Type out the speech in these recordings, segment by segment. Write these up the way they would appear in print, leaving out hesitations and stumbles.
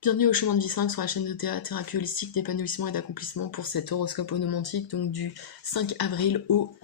Bienvenue au chemin de vie 5 sur la chaîne de thérapie holistique d'épanouissement et d'accomplissement pour cet horoscope onomantique, donc du 5 avril au...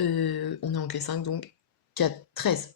on est en clé 5, donc 13,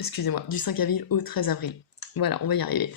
excusez-moi, du 5 avril au 13 avril. Voilà, on va y arriver.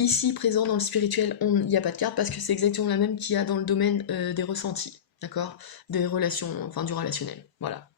Ici, présent dans le spirituel, il n'y a pas de carte parce que c'est exactement la même qu'il y a dans le domaine des ressentis, d'accord? Des relations, enfin du relationnel, voilà.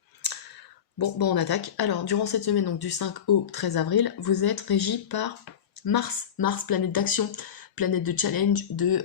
Bon, on attaque. Alors, durant cette semaine, donc du 5 au 13 avril, vous êtes régi par Mars. Mars, planète d'action, planète de challenge, de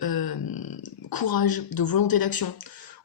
courage, de volonté d'action.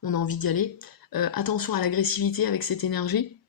On a envie d'y aller. Attention à l'agressivité avec cette énergie.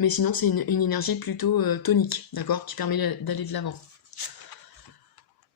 Mais sinon, c'est une énergie plutôt tonique, d'accord, qui permet d'aller de l'avant.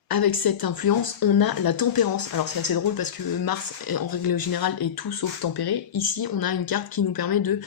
Avec cette influence, on a la tempérance. Alors c'est assez drôle parce que Mars, en règle générale, est tout sauf tempéré. Ici, on a une carte qui nous permet de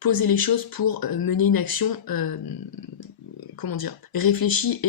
poser les choses pour mener une action, comment dire, réfléchie,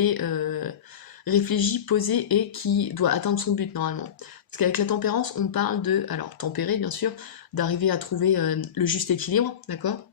posée et qui doit atteindre son but normalement. Parce qu'avec la tempérance, on parle de, alors tempérer bien sûr, d'arriver à trouver le juste équilibre, d'accord?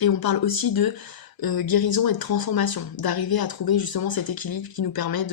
Et on parle aussi de guérison et de transformation, d'arriver à trouver justement cet équilibre qui nous permet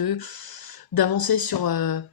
d'avancer sur le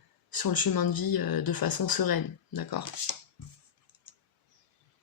chemin de vie de façon sereine, d'accord?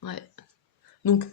Ouais. Donc,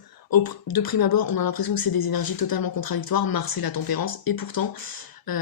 de prime abord, on a l'impression que c'est des énergies totalement contradictoires, Mars et la tempérance, et pourtant,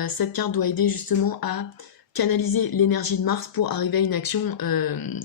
cette carte doit aider justement à canaliser l'énergie de Mars pour arriver à une action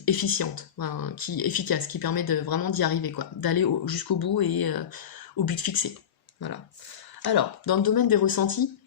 efficiente, efficace, qui permet vraiment d'y arriver, quoi, d'aller jusqu'au bout et au but fixé. Voilà. Alors, dans le domaine des ressentis,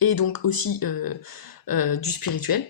et donc aussi du spirituel,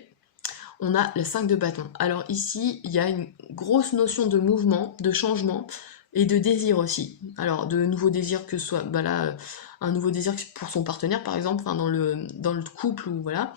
on a le 5 de bâton. Alors ici, il y a une grosse notion de mouvement, de changement, et de désir aussi. Alors, de nouveaux désirs, que ce soit un nouveau désir pour son partenaire, par exemple, dans le couple, ou voilà,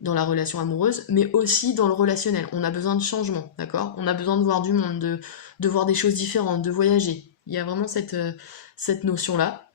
dans la relation amoureuse, mais aussi dans le relationnel. On a besoin de changement, d'accord? On a besoin de voir du monde, de voir des choses différentes, de voyager. Il y a vraiment cette notion-là.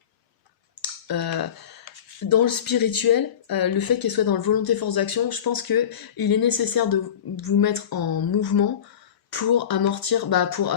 Dans le spirituel, le fait qu'elle soit dans le volonté force d'action, je pense que il est nécessaire de vous mettre en mouvement pour amortir, pour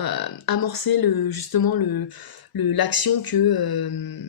amorcer justement l'action que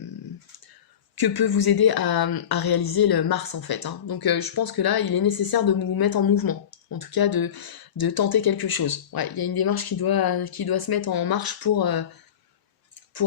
peut vous aider à réaliser le Mars en fait. Hein. Donc je pense que là, il est nécessaire de vous mettre en mouvement, en tout cas de tenter quelque chose. Ouais, il y a une démarche qui doit se mettre en marche pour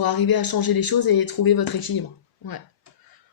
arriver à changer les choses et trouver votre équilibre. Ouais.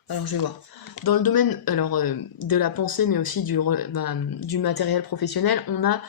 Alors je vais voir. Dans le domaine de la pensée, mais aussi du matériel professionnel, on a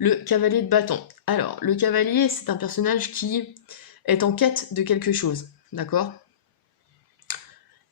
le cavalier de bâton. Alors, le cavalier, c'est un personnage qui est en quête de quelque chose, d'accord?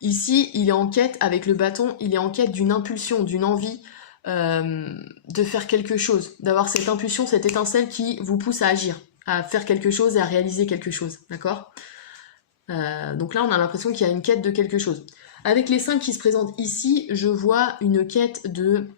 Ici, il est en quête, avec le bâton, il est en quête d'une impulsion, d'une envie de faire quelque chose, d'avoir cette impulsion, cette étincelle qui vous pousse à agir, à faire quelque chose et à réaliser quelque chose, d'accord? Donc là, on a l'impression qu'il y a une quête de quelque chose. Avec les 5 qui se présentent ici, je vois une quête de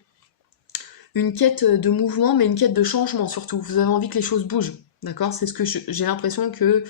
mouvement, mais une quête de changement surtout. Vous avez envie que les choses bougent, d'accord? C'est ce que j'ai l'impression que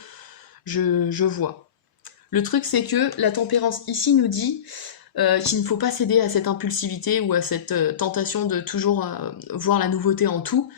je vois. Le truc, c'est que la tempérance ici nous dit qu'il ne faut pas céder à cette impulsivité ou à cette tentation de toujours voir la nouveauté en tout,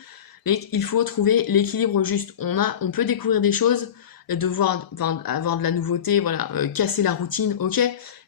mais qu'il faut trouver l'équilibre juste. On peut découvrir des choses, avoir de la nouveauté, voilà, casser la routine, ok,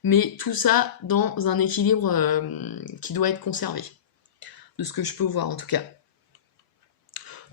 mais tout ça dans un équilibre qui doit être conservé, de ce que je peux voir en tout cas.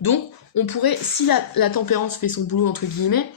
Donc, on pourrait, si la tempérance fait son boulot, entre guillemets,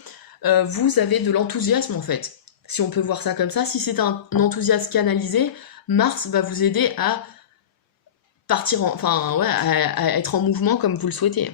vous avez de l'enthousiasme en fait. Si on peut voir ça comme ça, si c'est un enthousiasme canalisé, Mars va vous aider à partir à être en mouvement comme vous le souhaitez.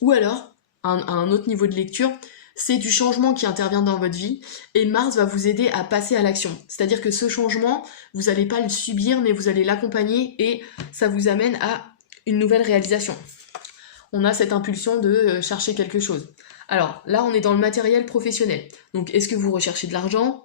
Ou alors, à un autre niveau de lecture, c'est du changement qui intervient dans votre vie et Mars va vous aider à passer à l'action. C'est-à-dire que ce changement, vous n'allez pas le subir, mais vous allez l'accompagner et ça vous amène à une nouvelle réalisation. On a cette impulsion de chercher quelque chose. Alors là, on est dans le matériel professionnel. Donc, est-ce que vous recherchez de l'argent?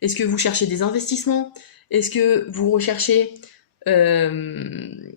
Est-ce que vous cherchez des investissements? Est-ce que vous recherchez une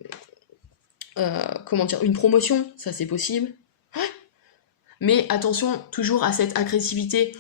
promotion? Ça, c'est possible. Ouais. Mais attention toujours à cette agressivité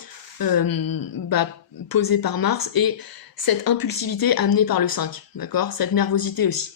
posée par Mars et cette impulsivité amenée par le 5, d'accord? Cette nervosité aussi.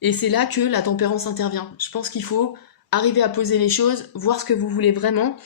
Et c'est là que la tempérance intervient. Je pense qu'il faut arriver à poser les choses, voir ce que vous voulez vraiment,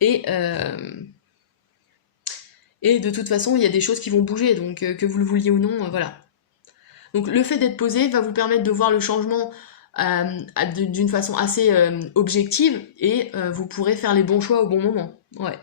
et de toute façon, il y a des choses qui vont bouger, donc que vous le vouliez ou non, voilà. Donc le fait d'être posé va vous permettre de voir le changement d'une façon assez objective et vous pourrez faire les bons choix au bon moment. Ouais.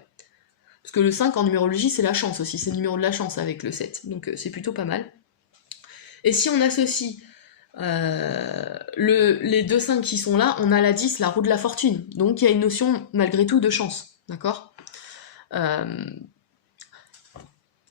Parce que le 5 en numérologie, c'est la chance aussi, c'est le numéro de la chance avec le 7. Donc c'est plutôt pas mal. Et si on associe les deux 5 qui sont là, on a la 10, la roue de la fortune. Donc il y a une notion malgré tout de chance. D'accord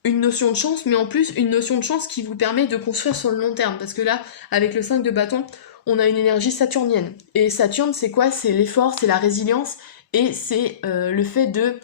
une notion de chance, mais en plus une notion de chance qui vous permet de construire sur le long terme. Parce que là, avec le 5 de bâton, on a une énergie saturnienne. Et Saturne, c'est quoi? C'est l'effort, c'est la résilience, et c'est le fait de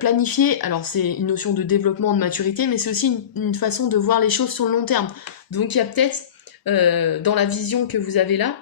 planifier. Alors c'est une notion de développement, de maturité, mais c'est aussi une façon de voir les choses sur le long terme. Donc il y a peut-être, dans la vision que vous avez là,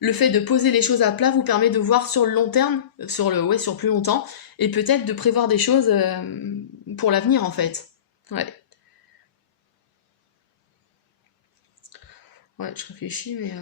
le fait de poser les choses à plat vous permet de voir sur le long terme, sur plus longtemps, et peut-être de prévoir des choses pour l'avenir en fait. Ouais. Ouais, je réfléchis, mais...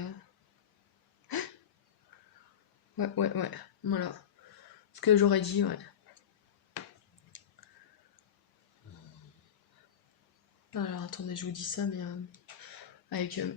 Ouais. Voilà. Ce que j'aurais dit, ouais. Alors, attendez, je vous dis ça, mais...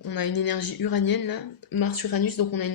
on a une énergie uranienne là, Mars-Uranus, donc on a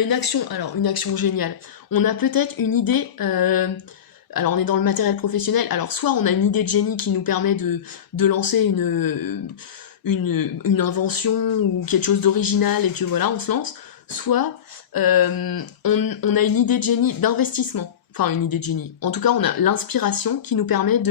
une action, alors une action géniale. On a peut-être une idée, alors on est dans le matériel professionnel, alors soit on a une idée de génie qui nous permet de lancer une invention ou quelque chose d'original et que voilà, on se lance, soit on a une idée de génie d'investissement, enfin une idée de génie. En tout cas, on a l'inspiration qui nous permet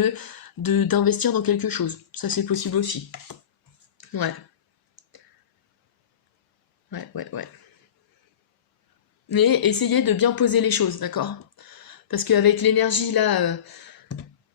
d'investir dans quelque chose. Ça c'est possible aussi. Ouais. Ouais. Mais essayez de bien poser les choses, d'accord? Parce qu'avec l'énergie là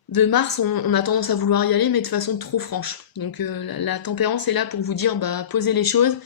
de Mars, on a tendance à vouloir y aller, mais de façon trop franche. Donc la tempérance est là pour vous dire, bah posez les choses,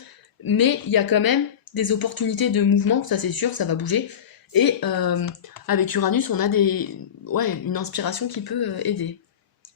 mais il y a quand même des opportunités de mouvement, ça c'est sûr, ça va bouger. Et avec Uranus, on a une inspiration qui peut aider,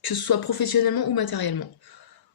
que ce soit professionnellement ou matériellement.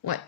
Ouais.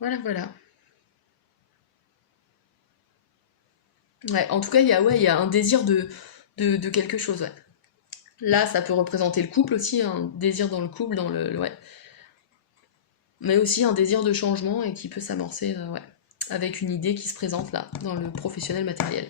Voilà. Ouais, en tout cas, il y a un désir de quelque chose, ouais. Là, ça peut représenter le couple aussi, un désir dans le couple, ouais. Mais aussi un désir de changement et qui peut s'amorcer, ouais, avec une idée qui se présente là, dans le professionnel matériel.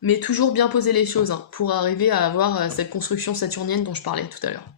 Mais toujours bien poser les choses, hein, pour arriver à avoir cette construction saturnienne dont je parlais tout à l'heure.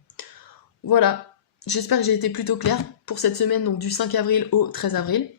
Voilà, j'espère que j'ai été plutôt claire pour cette semaine, donc du 5 avril au 13 avril.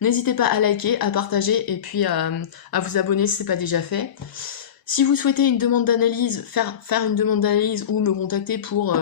N'hésitez pas à liker, à partager et puis à vous abonner si ce n'est pas déjà fait. Si vous souhaitez une demande d'analyse, faire une demande d'analyse ou me contacter pour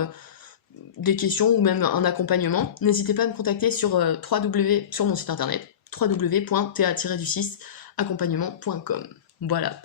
des questions ou même un accompagnement, n'hésitez pas à me contacter sur mon site internet www.ta-du6accompagnement.com. Voilà.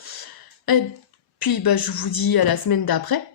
Et puis je vous dis à la semaine d'après,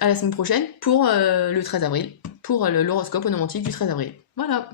à la semaine prochaine, pour le 13 avril, pour l'horoscope onomantique du 13 avril. Voilà.